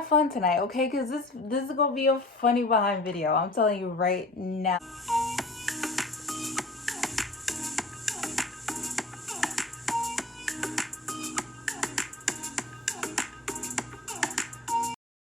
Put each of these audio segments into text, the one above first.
have fun tonight, okay? Because this is gonna be a funny behind video. I'm telling you right now.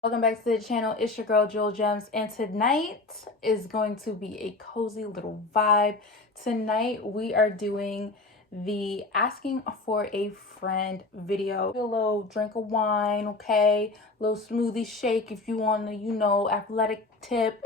Welcome back to the channel. It's your girl Jewel Gems, and tonight is going to be a cozy little vibe. Tonight we are doing the asking for a friend video. A little drink of wine, okay? A little smoothie shake if you want to, you know, athletic tip.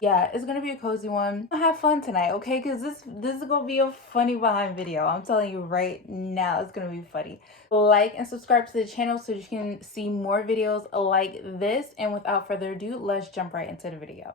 Yeah, it's gonna be a cozy one. Have fun tonight, okay? Because this is gonna be a funny behind video. I'm telling you right now, it's gonna be funny. Like and subscribe to the channel so you can see more videos like this. And without further ado, let's jump right into the video.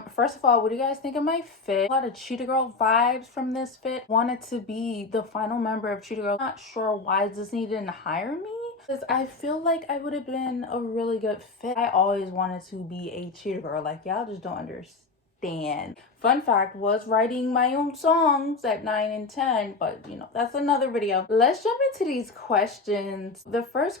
First of all, what do you guys think of my fit? A lot of Cheetah Girl vibes from this fit. Wanted to be the final member of Cheetah Girl. Not sure why Disney didn't hire me, because I feel like I would have been a really good fit. I always wanted to be a Cheetah Girl. Like, y'all just don't understand. Fun fact, was writing my own songs at 9 and 10, but you know, that's another video. Let's jump into these questions. The first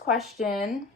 question: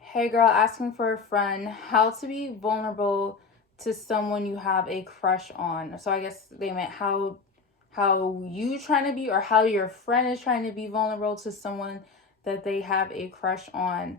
hey girl, asking for a friend, how to be vulnerable to someone you have a crush on. So I guess they meant how you trying to be, or how your friend is trying to be vulnerable to someone that they have a crush on.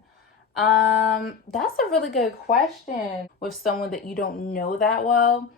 That's a really good question. With someone that you don't know that well.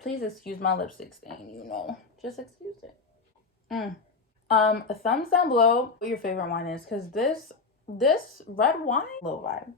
Please excuse my lipstick stain, you know. Just excuse it. A thumbs down below what your favorite wine is, because this red wine, little vibe.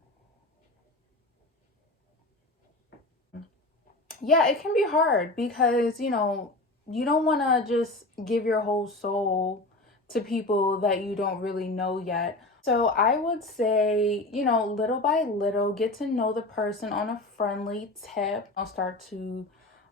Yeah, it can be hard because, you know, you don't want to just give your whole soul to people that you don't really know yet. So I would say, you know, little by little, get to know the person on a friendly tip. I'll start to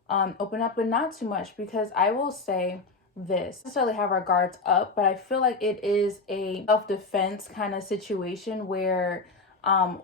open up, but not too much, because I will say this, necessarily have our guards up, but I feel like it is a self-defense kind of situation where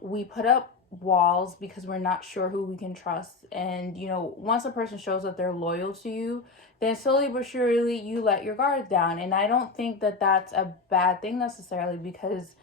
we put up walls because we're not sure who we can trust. And you know, once a person shows that they're loyal to you, then slowly but surely you let your guard down. And I don't think that that's a bad thing necessarily, because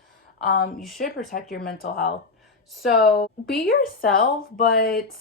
you should protect your mental health. So be yourself, but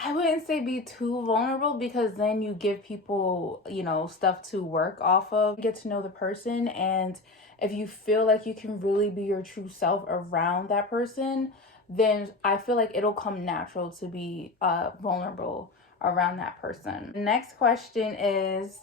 I wouldn't say be too vulnerable, because then you give people, you know, stuff to work off of. Get to know the person, and if you feel like you can really be your true self around that person, then I feel like it'll come natural to be vulnerable around that person. Next question is,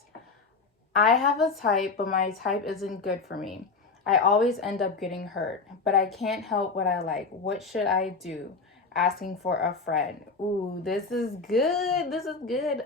I have a type, but my type isn't good for me. I always end up getting hurt, but I can't help what I like. What should I do? Asking for a friend. Ooh, this is good. This is good.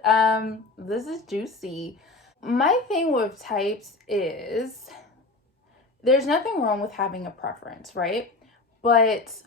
This is juicy. My thing with types is there's nothing wrong with having a preference, right? But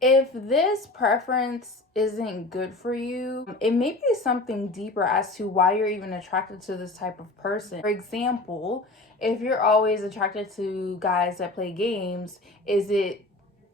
if this preference isn't good for you, it may be something deeper as to why you're even attracted to this type of person. For example, if you're always attracted to guys that play games, is it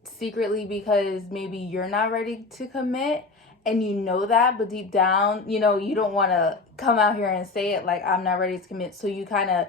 secretly because maybe you're not ready to commit and you know that, but deep down, you know, you don't want to come out here and say it, like, I'm not ready to commit, so you kind of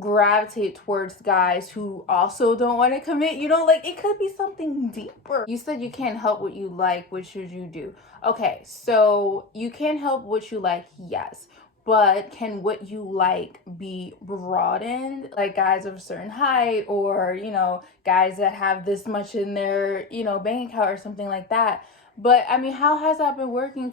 gravitate towards guys who also don't want to commit, you know? Like, it could be something deeper. You said you can't help what you like. What should you do? Okay, so you can't help what you like, yes, but can what you like be broadened? Like guys of a certain height, or, you know, guys that have this much in their, you know, bank account or something like that. But I mean, how has that been working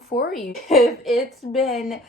for you? If it's been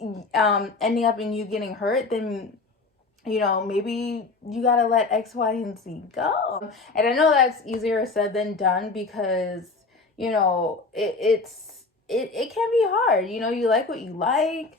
ending up in you getting hurt, then, you know, maybe you gotta let X, Y, and Z go. And I know that's easier said than done, because, you know, it can be hard. You know, you like what you like.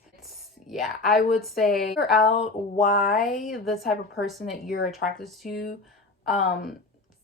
Yeah, I would say figure out why the type of person that you're attracted to.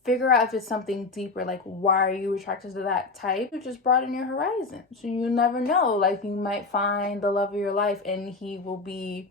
Figure out if it's something deeper, like why are you attracted to that type. Just broaden your horizon, so you never know. Like, you might find the love of your life, and he will be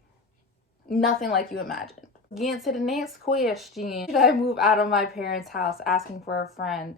nothing like you imagined. Getting to the next question: should I move out of my parents' house? Asking for a friend.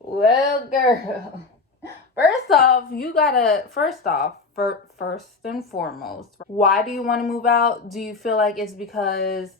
Well, girl, first and foremost, why do you want to move out? Do you feel like it's because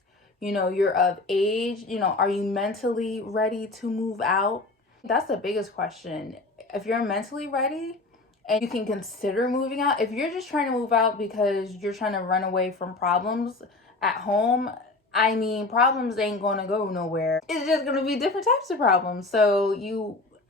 you're of age. Are you mentally ready to move out? That's the biggest question. If you're mentally ready and you can consider moving out, if you're just trying to move out because you're trying to run away from problems at home, I mean, problems ain't gonna go nowhere. It's just gonna be different types of problems. So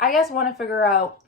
I guess, want to figure out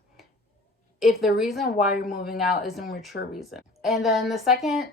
if the reason why you're moving out is a mature reason. And then the second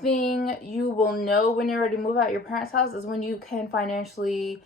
thing you will know when you're ready to move out your parents' house is when you can financially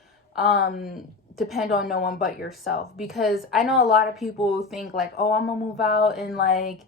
depend on no one but yourself. Because I know a lot of people think like, oh, I'm gonna move out and like,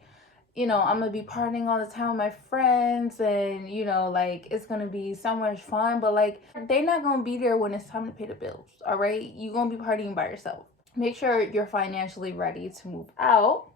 I'm gonna be partying all the time with my friends and like it's gonna be so much fun, but like they're not gonna be there when it's time to pay the bills. All right, you're gonna be partying by yourself. Make sure you're financially ready to move out.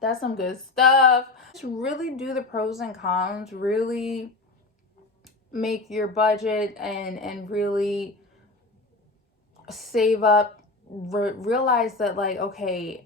That's some good stuff. Just really do the pros and cons, really make your budget and really save up. Realize that like, okay,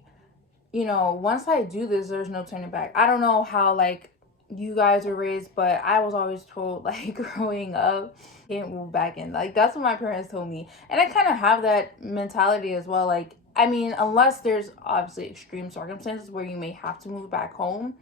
once I do this, there's no turning back. I don't know how like you guys were raised, but I was always told like growing up, can't move back in. Like that's what my parents told me. And I kind of have that mentality as well. Like, I mean, unless there's obviously extreme circumstances where you may have to move back home.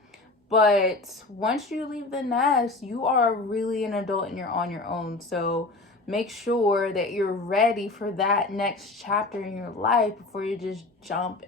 But once you leave the nest, you are really an adult and you're on your own. So make sure that you're ready for that next chapter in your life before you just jump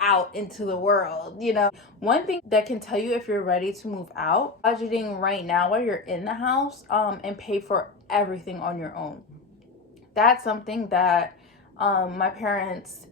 out into the world. One thing that can tell you if you're ready to move out, budgeting right now while you're in the house, and pay for everything on your own. That's something that my parents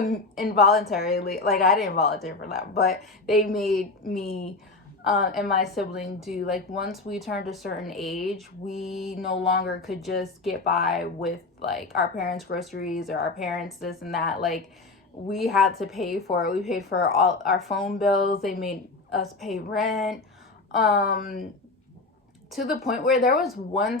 involuntarily, like I didn't volunteer for that, but they made me and my sibling do. Like once we turned a certain age, we no longer could just get by with like our parents' groceries or our parents this and that. Like we had to pay for it. We paid for all our phone bills. They made us pay rent. To the point where there was one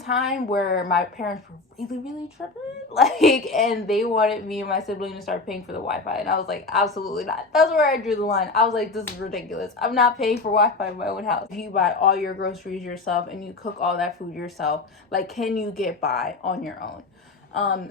time where my parents were really, really tripping, like, and they wanted me and my sibling to start paying for the Wi-Fi, and I was like, absolutely not. That's where I drew the line. I was like, this is ridiculous. I'm not paying for Wi-Fi in my own house. If you buy all your groceries yourself and you cook all that food yourself, like, can you get by on your own?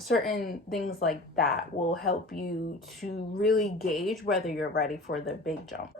Certain things like that will help you to really gauge whether you're ready for the big jump.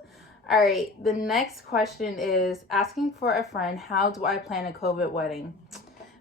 All right, the next question is asking for a friend, how do I plan a COVID wedding?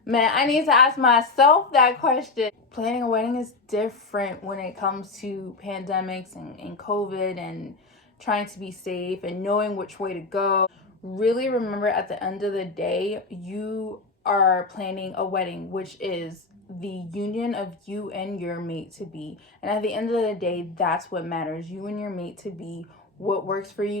Man, I need to ask myself that question. Planning a wedding is different when it comes to pandemics and COVID and trying to be safe and knowing which way to go. Really remember at the end of the day, you are planning a wedding, which is the union of you and your mate to be. And at the end of the day, that's what matters. You and your mate to be, what works for you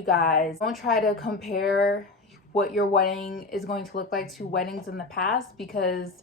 guys. Don't try to compare what your wedding is going to look like to weddings in the past, because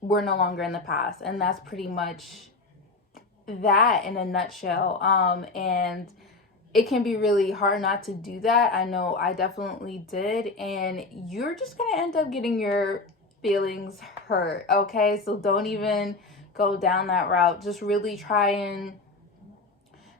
we're no longer in the past, and that's pretty much that in a nutshell. And it can be really hard not to do that. I know I definitely did, and you're just gonna end up getting your feelings hurt. Okay, so don't even go down that route. Just really try and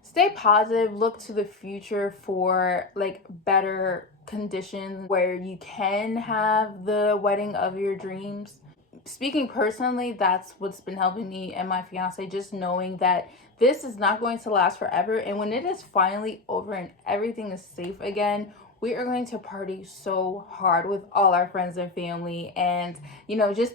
stay positive. Look to the future for like better conditions where you can have the wedding of your dreams. Speaking personally, that's what's been helping me and my fiance, just knowing that this is not going to last forever, and when it is finally over and everything is safe again, we are going to party so hard with all our friends and family. And just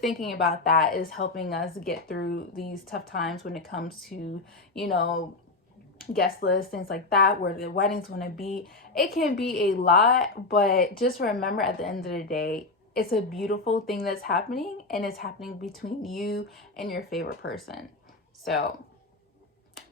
thinking about that is helping us get through these tough times when it comes to guest lists, things like that, where the wedding's going to be. It can be a lot, but just remember at the end of the day, it's a beautiful thing that's happening, and it's happening between you and your favorite person. So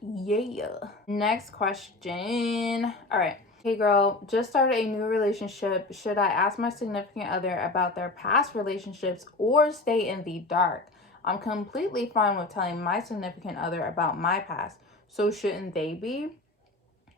yeah. Next question. All right. Hey girl, just started a new relationship. Should I ask my significant other about their past relationships or stay in the dark? I'm completely fine with telling my significant other about my past. So shouldn't they be?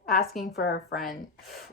Asking for a friend.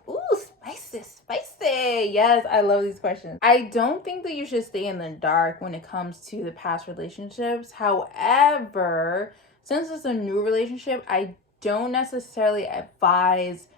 Ooh, spicy, spicy. Yes, I love these questions. I don't think that you should stay in the dark when it comes to the past relationships. However, since it's a new relationship, I don't necessarily advise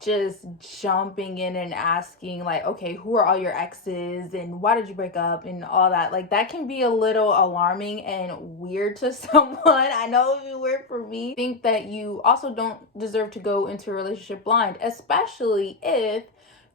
just jumping in and asking, like, okay, who are all your exes and why did you break up and all that. Like, that can be a little alarming and weird to someone. I know it would be weird for me. I think that you also don't deserve to go into a relationship blind, especially if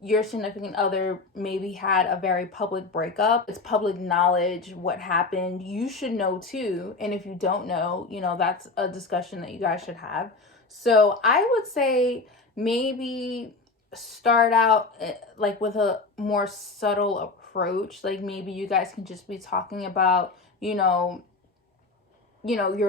your significant other maybe had a very public breakup. It's public knowledge what happened. You should know too. And if you don't know, that's a discussion that you guys should have. So I would say maybe start out like with a more subtle approach. Like maybe you guys can just be talking about, your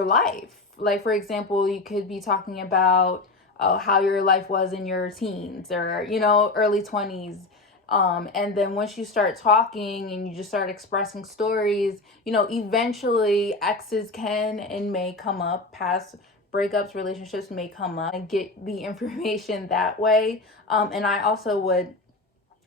life. Like for example, you could be talking about how your life was in your teens or early 20s. And then once you start talking and you just start expressing stories, eventually exes can and may come up. Past breakups, relationships may come up, and get the information that way. And I also would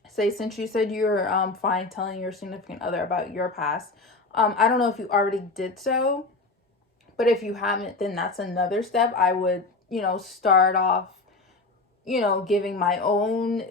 say, since you said you're fine telling your significant other about your past, I don't know if you already did so, but if you haven't, then that's another step. I would, start off, giving my own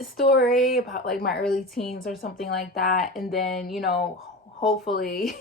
story about like my early teens or something like that. And then, hopefully,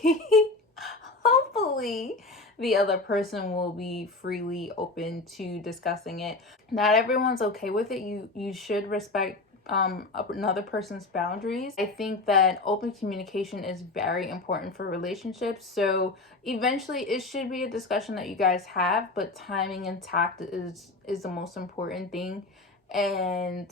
hopefully the other person will be freely open to discussing it. Not everyone's okay with it. You should respect another person's boundaries. I think that open communication is very important for relationships. So eventually it should be a discussion that you guys have, but timing and tact is the most important thing. And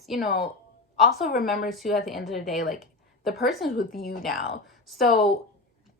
also remember too, at the end of the day, like, the person's with you now. So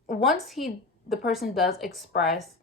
once the person does express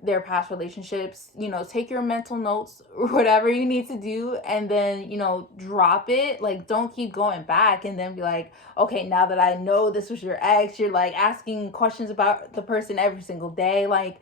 their past relationships, take your mental notes or whatever you need to do, and then drop it. Like, don't keep going back and then be like, okay, now that I know this was your ex, you're like asking questions about the person every single day. Like,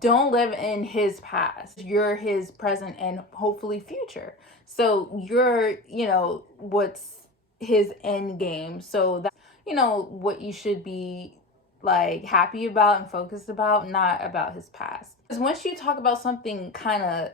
don't live in his past. You're his present and hopefully future. So you're what's his end game. So that what you should be like happy about and focused about, not about his past. Because once you talk about something kind of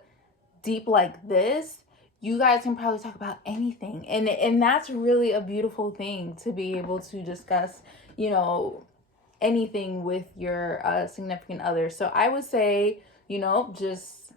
deep like this, you guys can probably talk about anything, and that's really a beautiful thing, to be able to discuss anything with your significant other. So I would say just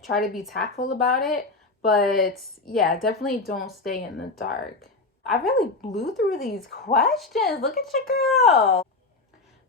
try to be tactful about it, but yeah, definitely don't stay in the dark. I really blew through these questions. Look at your girl.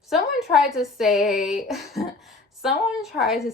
Someone tried to say,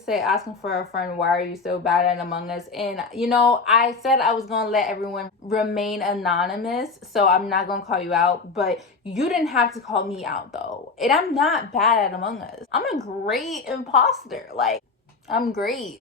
asking for a friend, why are you so bad at Among Us? And, I said I was going to let everyone remain anonymous, so I'm not going to call you out. But you didn't have to call me out, though. And I'm not bad at Among Us. I'm a great imposter. Like, I'm great.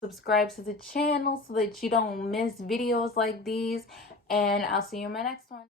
Subscribe to the channel so that you don't miss videos like these. And I'll see you in my next one.